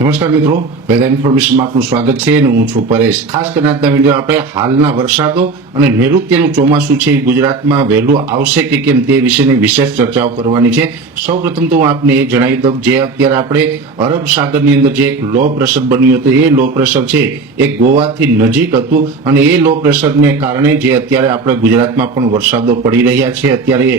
નમસ્કાર મિત્રો, વેધર ઇન્ફોર્મેશનમાં આપનું સ્વાગત છે અને હું છું પરેશ। ખાસ કરીને આજના વિડીયો આપણે હાલના વરસાદો અને નૈઋત્યનું ચોમાસું છે એ ગુજરાતમાં વહેલું આવશે કે કેમ તે વિશેની વિશેષ ચર્ચાઓ કરવાની છે। સૌપ્રથમ તો હું આપને એ જણાવી દઉં જે અત્યારે આપણે અરબ સાગરની અંદર જે એક લો પ્રેશર બન્યું હતું એ લો પ્રેશર છે એ ગોવાથી નજીક હતું અને એ લો પ્રેશરને કારણે જે અત્યારે આપણે ગુજરાતમાં પણ વરસાદો પડી રહ્યા છે। અત્યારે એ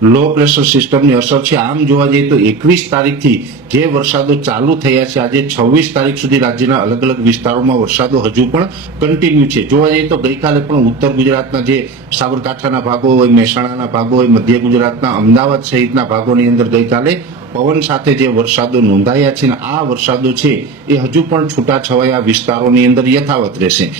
લો પ્રેશર સિસ્ટમની અસર છે। આમ જોવા જઈએ તો 21 તારીખથી જે વરસાદો ચાલુ થયા છે આજે 26 તારીખ સુધી રાજ્યના અલગ અલગ વિસ્તારોમાં વરસાદો હજુ પણ કન્ટિન્યુ છે। જોવા જઈએ તો ગઈકાલે પણ ઉત્તર ગુજરાતના જે સાબરકાંઠાના ભાગો હોય, મહેસાણાના ભાગો હોય, મધ્ય ગુજરાતના અમદાવાદ સહિતના ભાગોની અંદર ગઈકાલે પવન સાથે જે વરસાદો નોંધાયા છે ને આ વરસાદો છે એ હજુ પણ છૂટાછવાયા વિસ્તારોની અંદર યથાવત રહેશે।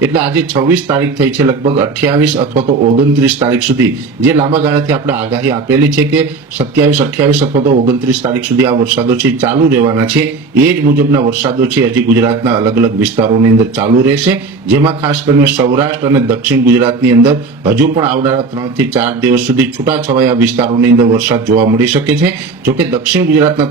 એટલે આજે 26 તારીખ થઈ છે, લગભગ 28 અથવા તો 29 તારીખ સુધી જે લાંબા ગાળાથી આપણે આગાહી આપેલી છે કે 27, 28 અથવા તો 29 તારીખ સુધી આ વરસાદો છે ચાલુ રહેવાના છે। એ જ મુજબના વરસાદો છે હજી ગુજરાતના અલગ અલગ વિસ્તારોની અંદર ચાલુ રહેશે, જેમાં ખાસ કરીને સૌરાષ્ટ્ર અને દક્ષિણ ગુજરાતની અંદર હજુ પણ આવનારા 3 થી 4 દિવસ સુધી છૂટાછવાયા વિસ્તારોની અંદર વરસાદ જોવા મળી શકે છે। જોકે દક્ષિણ ગુજરાતના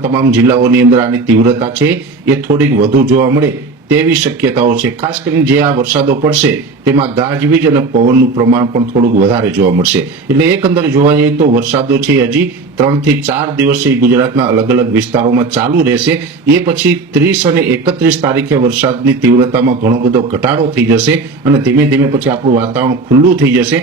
તમામ જિલ્લાઓની અંદર આની તીવ્રતા છે એ થોડીક વધુ જોવા મળે તેવી શક્યતાઓ છે। ખાસ કરીને જે આ વરસાદો પડશે તેમાં ગાજવીજ અને પવનનું પ્રમાણ પણ થોડુંક વધારે જોવા મળશે। એટલે એકંદરે જોવા જઈએ તો વરસાદો છે હજી 3 થી 4 દિવસ ગુજરાતના અલગ અલગ વિસ્તારોમાં ચાલુ રહેશે। એ પછી 30 અને 31 તારીખે વરસાદની તીવ્રતામાં ઘણો બધો ઘટાડો થઈ જશે અને ધીમે ધીમે પછી આપણું વાતાવરણ ખુલ્લું થઈ જશે।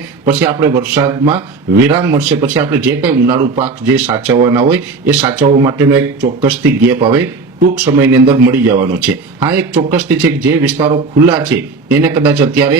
પછી આપણે વરસાદમાં વિરામ મળશે। પછી આપણે જે કંઈ ઉનાળુ પાક જે સાચવવાના હોય એ સાચવવા માટેનો એક ચોક્કસથી ગેપ હવે ટૂંક સમયની અંદર મળી જવાનો છે। આ એક ચોક્કસથી છે કે જે વિસ્તારો ખુલ્લા છે એને કદાચ અત્યારે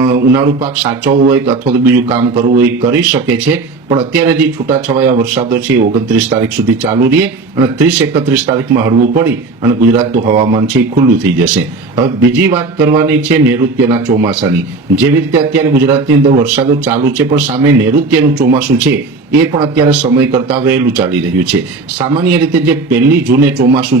ઉનાળુ પાક સાચવવો હોય અથવા તો બીજું કામ કરવું હોય કરી શકે છે, પણ અત્યારે જે છૂટાછવાયા વરસાદો છે 29 તારીખ સુધી ચાલુ રહે અને 30-31 તારીખમાં હળવું પડી અને ગુજરાતનું હવામાન છે એ ખુલ્લું થઈ જશે। હવે બીજી વાત કરવાની છે નૈઋત્યના ચોમાસાની। જેવી રીતે અત્યારે ગુજરાતની અંદર વરસાદો ચાલુ છે પણ સામે નૈઋત્યનું ચોમાસું છે એ પણ અત્યારે સમય કરતા વહેલું ચાલી રહ્યું છે। સામાન્ય રીતે જે 1 જૂને ચોમાસું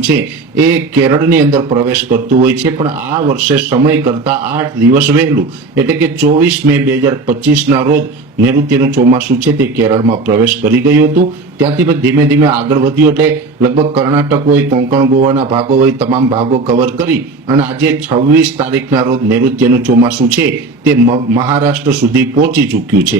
છે એ કેરળની અંદર પ્રવેશ કરતું હોય છે, પણ આ વર્ષે સમય કરતા 8 દિવસ વહેલું એટલે કે 24 મે 2025 ના રોજ નૈઋત્યનું ચોમાસું છે તે કેરળમાં પ્રવેશ કરી ગયું હતું। ત્યાંથી પછી ધીમે ધીમે આગળ વધ્યું એટલે લગભગ કર્ણાટક હોય, કોંકણ ગોવાના ભાગો હોય, તમામ ભાગો કવર કરી અને આજે 26 તારીખના રોજ નૈઋત્યનું ચોમાસું છે તે મહારાષ્ટ્ર સુધી પહોંચી ચૂક્યું છે।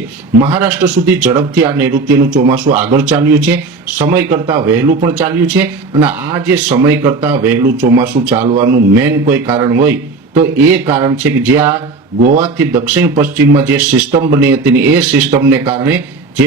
મહારાષ્ટ્ર સુધી ઝડપથી આ નૈઋત્યનું ચોમાસું આગળ ચાલ્યું છે, સમય કરતા વહેલું પણ ચાલ્યું છે અને આ જે સમય કરતા વહેલું ચોમાસું ચાલવાનું મેન કોઈ કારણ હોય તો એ કારણ છે કે જે આ ગોવાથી દક્ષિણ પશ્ચિમમાં જે સિસ્ટમ બની હતી એ સિસ્ટમને કારણે જે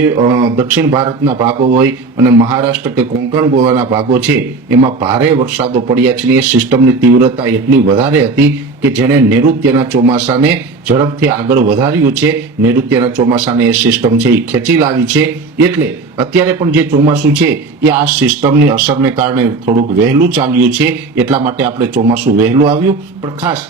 દક્ષિણ ભારતના ભાગો હોય અને મહારાષ્ટ્ર કે કોંકણ ગોવાના ભાગો છે એમાં ભારે વરસાદો પડ્યા છે અને એ સિસ્ટમની તીવ્રતા એટલી વધારે હતી કે જેણે નૈઋત્યના ચોમાસાને ઝડપથી આગળ વધાર્યું છે। નૈઋત્યના ચોમાસાને એ સિસ્ટમ છે એ ખેંચી લાવી છે। એટલે અત્યારે પણ જે ચોમાસું છે એ આ સિસ્ટમની અસરને કારણે થોડુંક વહેલું ચાલ્યું છે, એટલા માટે આપણે ચોમાસું વહેલું આવ્યું। પણ ખાસ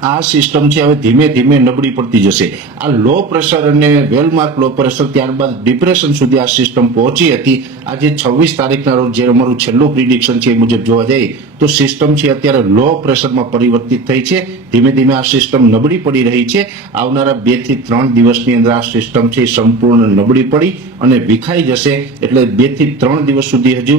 આ સિસ્ટમ છે હવે ધીમે ધીમે નબળી પડતી જશે। આ લો પ્રેશર અને વેલમાર્ક લો પ્રેશર ત્યારબાદ ડિપ્રેશન સુધી આ સિસ્ટમ પહોંચી હતી। આજે 26 તારીખના રોજ જે અમારું છેલ્લું પ્રિડિક્શન છે એ મુજબ જોવા જઈએ તો સિસ્ટમ છે અત્યારે લો પ્રેશરમાં પરિવર્તિત થઈ છે। ધીમે ધીમે આ સિસ્ટમ નબળી પડી રહી છે। આવનારા 2 થી 3 દિવસની અંદર આ સિસ્ટમ છે સંપૂર્ણ નબળી પડી અને વિખાઈ જશે। એટલે 2 થી 3 દિવસ સુધી હજુ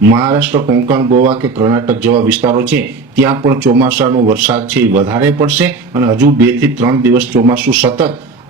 મહારાષ્ટ્ર, કોંકણ, ગોવા કે કર્ણાટક જેવા વિસ્તારો છે ત્યાં પણ ચોમાસાનો વરસાદ છે એ વધારે પડશે અને હજુ 2 થી 3 દિવસ ચોમાસું સતત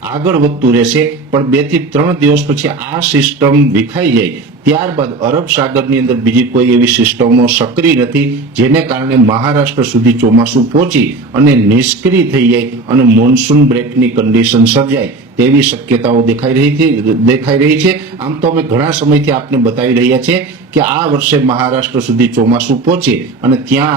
આગળ વધતું રહેશે। પણ 2 થી 3 દિવસ પછી આ સિસ્ટમ વિખાઈ જાય ત્યારબાદ અરબ સાગરની અંદર બીજી કોઈ એવી સિસ્ટમો સક્રિય નથી જેને કારણે મહારાષ્ટ્ર સુધી ચોમાસું પહોંચી અને નિષ્ક્રિય થઈ જાય અને મોન્સૂન બ્રેકની કન્ડિશન સર્જાય તેવી શક્યતાઓ દેખાઈ રહી છે। આમ તો અમે ઘણા સમયથી આપને બતાવી રહ્યા છે કે આ વર્ષે મહારાષ્ટ્ર સુધી ચોમાસું પહોંચે અને ત્યાં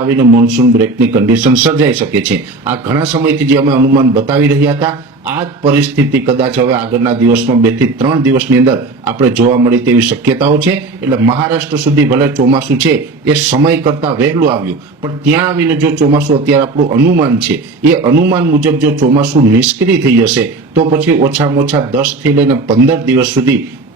આવીને મોન્સૂન બ્રેકની કન્ડિશન સર્જાઈ શકે છે। આ ઘણા સમયથી જે અમે અનુમાન બતાવી રહ્યા હતા આ જ પરિસ્થિતિ કદાચ હવે આગળના દિવસમાં 2 થી 3 દિવસની અંદર આપણે જોવા મળી તેવી શક્યતાઓ છે। એટલે મહારાષ્ટ્ર સુધી ભલે ચોમાસું છે એ સમય કરતા વહેલું આવ્યું પણ ત્યાં આવીને જો ચોમાસું અત્યારે આપણું અનુમાન છે એ અનુમાન મુજબ જો ચોમાસું નિષ્ક્રિય થઈ જશે તો પછી ઓછામાં ઓછા 10 થી લઈને 15 દિવસ સુધી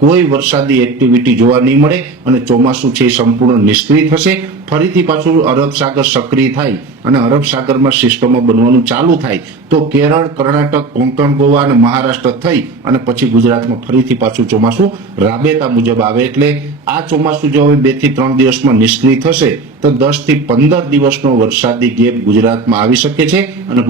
કોઈ વરસાદી એક્ટિવિટી જોવા નહીં મળે અને ચોમાસું છે એ સંપૂર્ણ નિષ્ક્રિય થશે। ફરીથી પાછું અરબ સાગર સક્રિય થાય અને અરબ સાગરમાં સિસ્ટમો બનવાનું ચાલુ થાય તો કેરળ, કર્ણાટક, કોંકણ, ગોવા અને મહારાષ્ટ્ર થઈ અને પછી ગુજરાતમાં ફરીથી પાછું ચોમાસું રાબેતા મુજબ આવે। એટલે આ ચોમાસું જો હવે 2 થી 3 દિવસમાં નિષ્ક્રિય થશે તો 10 થી 15 દિવસનો વરસાદી ગેપ ગુજરાતમાં આવી શકે છે અને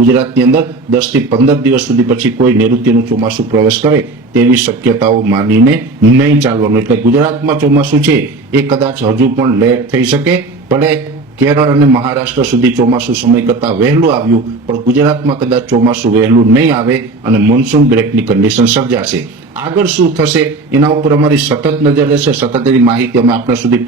ગુજરાતની અંદર 10 થી 15 દિવસ સુધી પછી કોઈ નૈઋત્યનું ચોમાસું પ્રવેશ કરે તેવી શક્યતાઓ માનીને નહીં ચાલવાનું. એટલે ગુજરાતમાં ચોમાસું છે એ કદાચ હજુ પણ લેટ થઈ શકે. ભલે કેરળ અને મહારાષ્ટ્ર સુધી ચોમાસું સમય કરતા વહેલું આવ્યું, પણ ગુજરાતમાં કદાચ ચોમાસું વહેલું નહીં આવે અને મોન્સૂન બ્રેકની કન્ડિશન સર્જાશે. આગળ શું થશે એના ઉપર અમારી સતત નજર રહેશે, સતત એની માહિતી અમે આપણા સુધી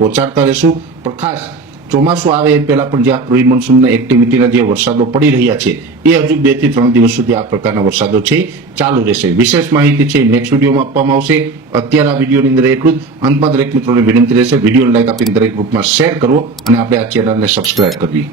પહોંચાડતા રહેશું. પણ ખાસ ચોમાસું આવે એ પહેલા પણ જ્યાં પ્રી મોન્સૂન એક્ટિવિટીના જે વરસાદો પડી રહ્યા છે એ હજુ 2 થી 3 દિવસ સુધી આ પ્રકારના વરસાદો છે ચાલુ રહેશે. વિશેષ માહિતી છે નેક્સ્ટ વિડીયોમાં આપવામાં આવશે. અત્યારે આ વિડીયોની અંદર એટલું જ. અંતમાં દરેક મિત્રોને વિનંતી રહેશે વિડીયોને લાઈક આપીને દરેક ગ્રુપમાં શેર કરવો અને આપણે આ ચેનલને સબસ્ક્રાઇબ કરવી.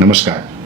નમસ્કાર.